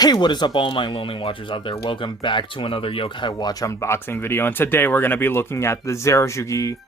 Hey, what is up all my lonely watchers out there? Welcome back to another Yokai Watch unboxing video, and today we're going to be looking at the Zeroshiki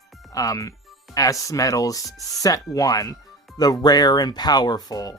S Metals Set 1, the Rare and Powerful,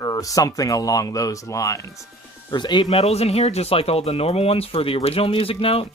or something along those lines. There's 8 medals in here, just like all the normal ones for the original music note.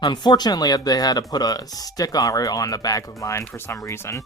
Unfortunately, they had to put a stick on the back of mine for some reason.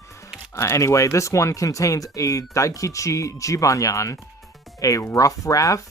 Anyway, this one contains a Daikichi Jibanyan, a Rough Raff,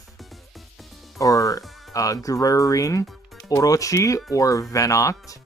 or Gururin, Orochi, or Venoct,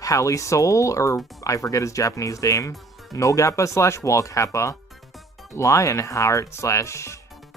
Palisol, or I forget his Japanese name, Nogappa / Wallkappa, Lionheart /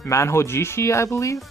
Manhojishi, I believe.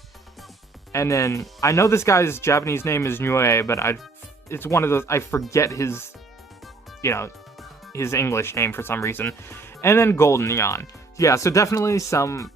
And then, I know this guy's Japanese name is Nue, but it's one of those, I forget his, his English name for some reason. And then Golden Yan. Yeah, so definitely some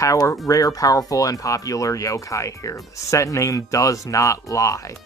rare, powerful, and popular yokai here. The set name does not lie.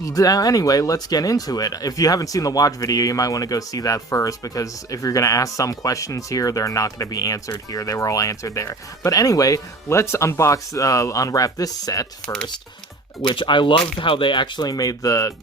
Anyway, let's get into it. If you haven't seen the watch video, you might want to go see that first, because if you're going to ask some questions here, they're not going to be answered here. They were all answered there. But anyway, let's unwrap this set first, which I loved how they actually made the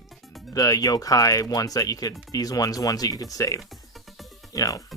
yokai ones that you could, these ones that you could save.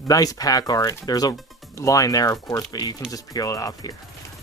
Nice pack art. There's a line there, of course, but you can just peel it off here.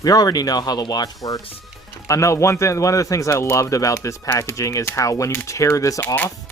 We already know how the watch works. I know one of the things I loved about this packaging is how when you tear this off,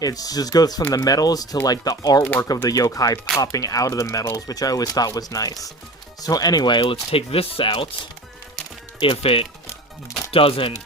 it just goes from the metals to like the artwork of the yokai popping out of the metals, which I always thought was nice. So anyway, let's take this out. If it doesn't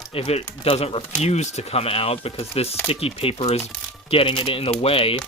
refuse to come out because this sticky paper is getting it in the way,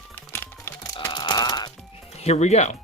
here we go.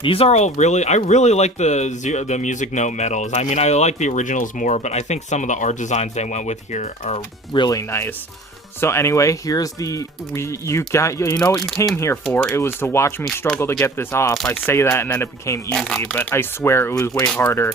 These are all I really like the music note medals. I mean, I like the originals more, but I think some of the art designs they went with here are really nice. So anyway, here's you know what you came here for. It was to watch me struggle to get this off. I say that and then it became easy, but I swear it was way harder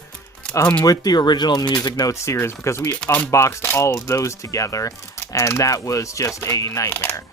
with the original music note series, because we unboxed all of those together, and that was just a nightmare.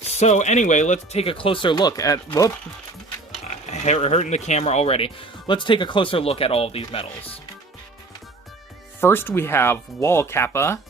So anyway, let's take a closer look at, hurting the camera already. Let's take a closer look at all of these medals. First we have Wallkappa,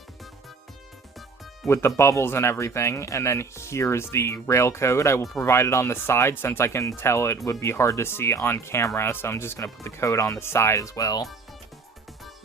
with the bubbles and everything, and then here's the rail code. I will provide it on the side, since I can tell it would be hard to see on camera, so I'm just going to put the code on the side as well.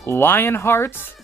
Lionheart.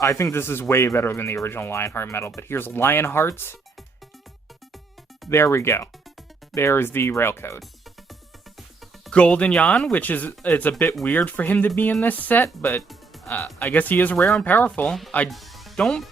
I think this is way better than the original Lionheart medal, but here's Lionheart. There we go. There's the rail code. Golden Yan, which it's a bit weird for him to be in this set, but I guess he is rare and powerful. I think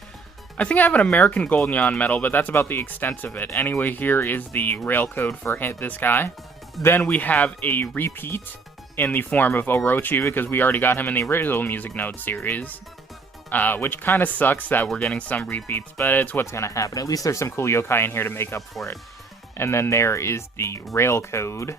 I have an American Golden Yan medal, but that's about the extent of it. Anyway, here is the rail code for this guy. Then we have a repeat in the form of Orochi, because we already got him in the original music note series. Which kind of sucks that we're getting some repeats, but it's what's going to happen. At least there's some cool yokai in here to make up for it. And then there is the rail code.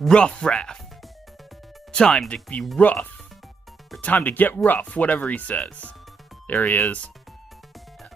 Rough Raff. Time to be rough. Or time to get rough, whatever he says. There he is.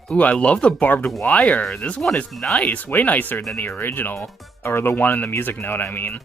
Ooh, I love the barbed wire. This one is nice. Way nicer than the original. Or the one in the music note, I mean.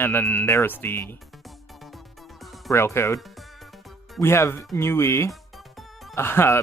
And then there's the rail code. We have Nui.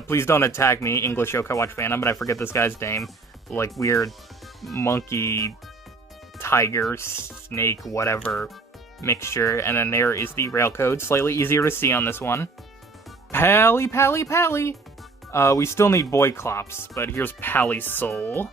Please don't attack me, English Yokai Watch fandom, but I forget this guy's name. Like weird monkey, tiger, snake, whatever mixture. And then there is the rail code. Slightly easier to see on this one. Pally. We still need Boy Clops, but here's Palisol.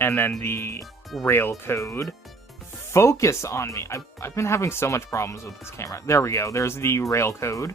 And then the rail code. Focus on me. I've been having so much problems with this camera. There we go. There's the rail code.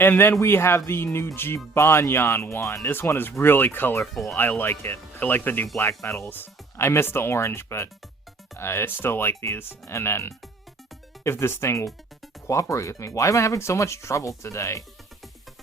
And then we have the new Jibanyan one. This one is really colorful. I like it. I like the new black metals. I miss the orange, but I still like these. And then, if this thing will cooperate with me. Why am I having so much trouble today?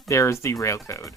There's the rail code.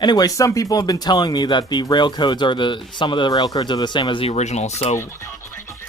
Anyway, some people have been telling me that the rail codes are some of the rail codes are the same as the original, so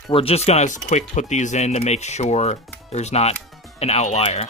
we're just gonna quick put these in to make sure there's not an outlier.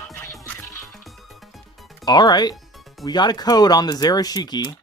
Alright, we got a code on the Zeroshiki.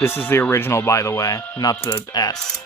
This is the original, by the way, not the S.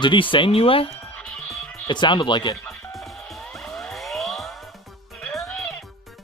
Did he say Nue? It sounded like it.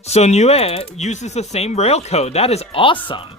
So Nue uses the same rail code. That is awesome.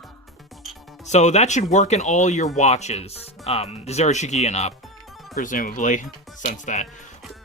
So that should work in all your watches. Zeroshiki and up, presumably, since that.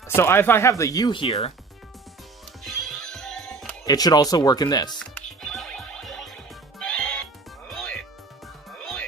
So if I have the U here, it should also work in this.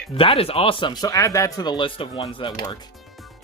That is awesome. So add that to the list of ones that work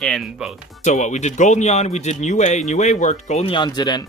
in both. So what? We did Golden Yan, we did Nue. Nue worked, Golden Yan didn't.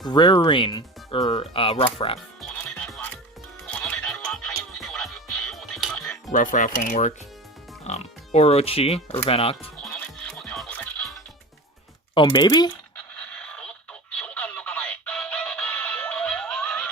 Rarerin, or Rough Raff. Rough Raff won't work. Orochi, or Venoct. Oh, maybe?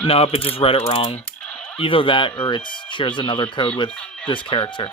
Nope, it just read it wrong. Either that, or it shares another code with this character.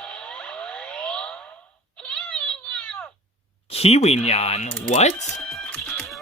Kiwi Nyan? What?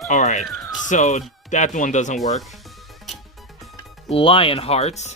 Alright, so that one doesn't work. Lion Hearts.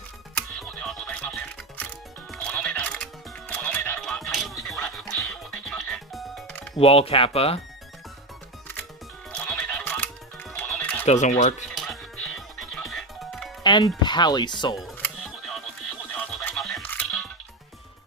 Wall Kappa. Doesn't work. And Palisol.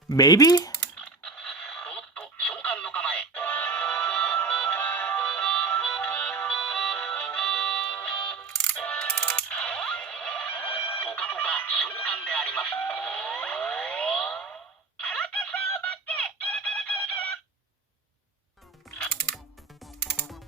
Maybe?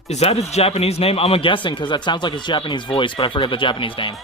Is that his Japanese name? I'm guessing, because that sounds like his Japanese voice, but I forget the Japanese name.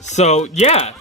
So, yeah.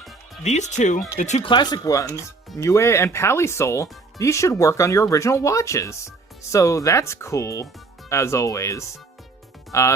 These two, the two classic ones, Nue and Palisol, these should work on your original watches. So that's cool, as always.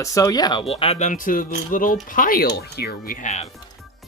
So yeah, we'll add them to the little pile here we have.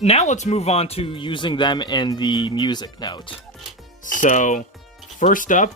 Now let's move on to using them in the music note. So, first up,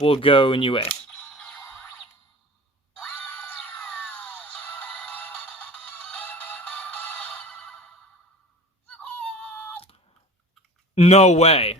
we'll go Nue. No way.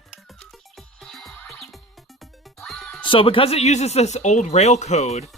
So because it uses this old rail code,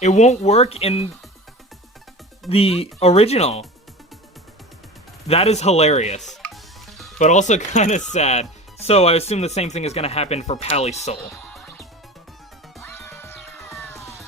it won't work in the original. That is hilarious. But also kind of sad. So I assume the same thing is going to happen for Palisol.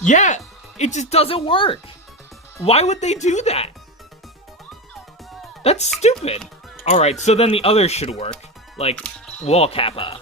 Yeah, it just doesn't work. Why would they do that? That's stupid. Alright, so then the others should work. Like, Wall Kappa.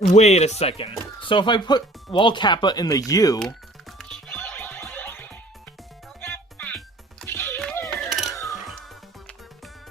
Wait a second. So if I put Wall Kappa in the U...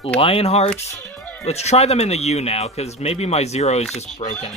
Lionheart? Let's try them in the U now, because maybe my Zero is just broken.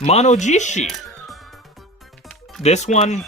Monojishi! This one...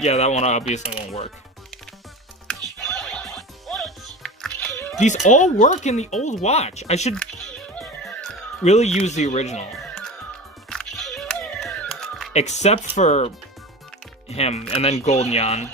Yeah, that one obviously won't work. These all work in the old watch. I should really use the original. Except for him, and then Golden Yan.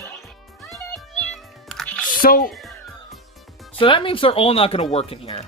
So that means they're all not going to work in here.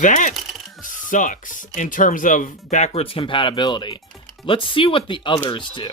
That sucks in terms of backwards compatibility. Let's see what the others do.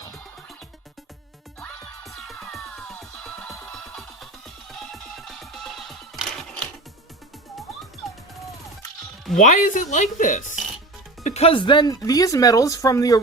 Why is it like this? Because then these medals from the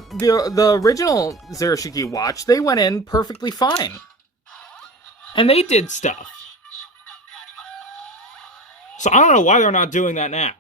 original Zeroshiki watch, they went in perfectly fine. And they did stuff. So I don't know why they're not doing that now.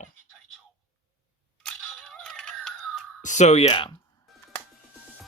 So yeah.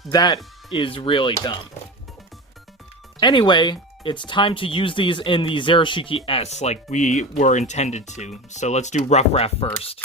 That is really dumb. Anyway, it's time to use these in the Zeroshiki S like we were intended to. So let's do Rough Raft first.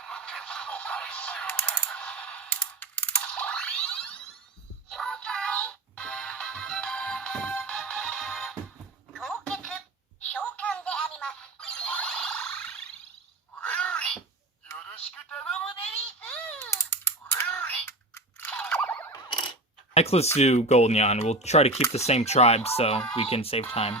Let's do Goldnyan. We'll try to keep the same tribe so we can save time.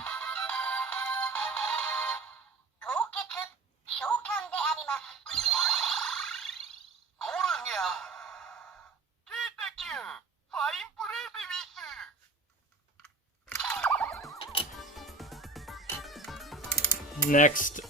Next,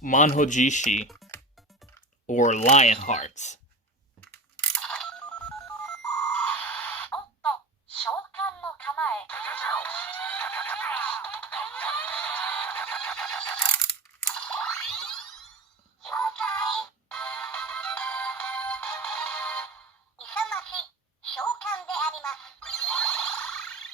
Manhojishi, or Lionheart.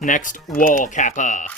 Next, Wall Kappa.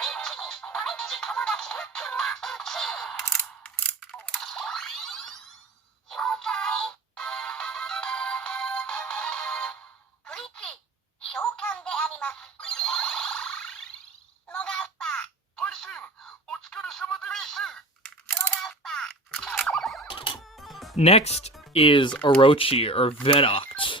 Next is Orochi, or Venoct.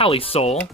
Palisol.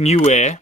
Niue.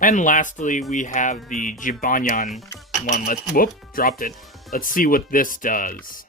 And lastly, we have the Jibanyan one. Whoop, dropped it. Let's see what this does.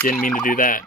Didn't mean to do that.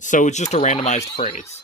So it's just a randomized phrase.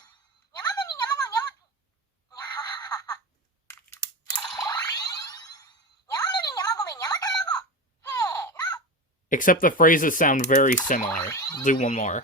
Except the phrases sound very similar. Do one more.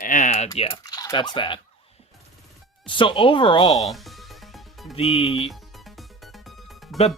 And yeah, that's that. So overall, the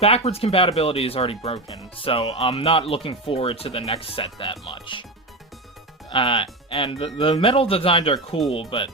backwards compatibility is already broken, so I'm not looking forward to the next set that much. And the metal designs are cool, but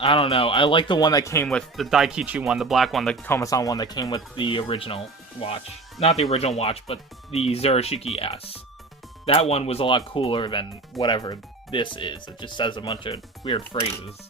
I don't know. I like the one that came with the Daikichi one, the black one, the Komasan one that came with the original watch. Not the original watch, but the Zeroshiki S. That one was a lot cooler than whatever this is. It just says a bunch of weird phrases.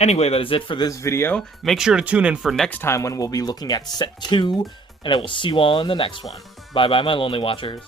Anyway, that is it for this video. Make sure to tune in for next time when we'll be looking at set 2 and I will see you all in the next one. Bye bye, my lonely watchers.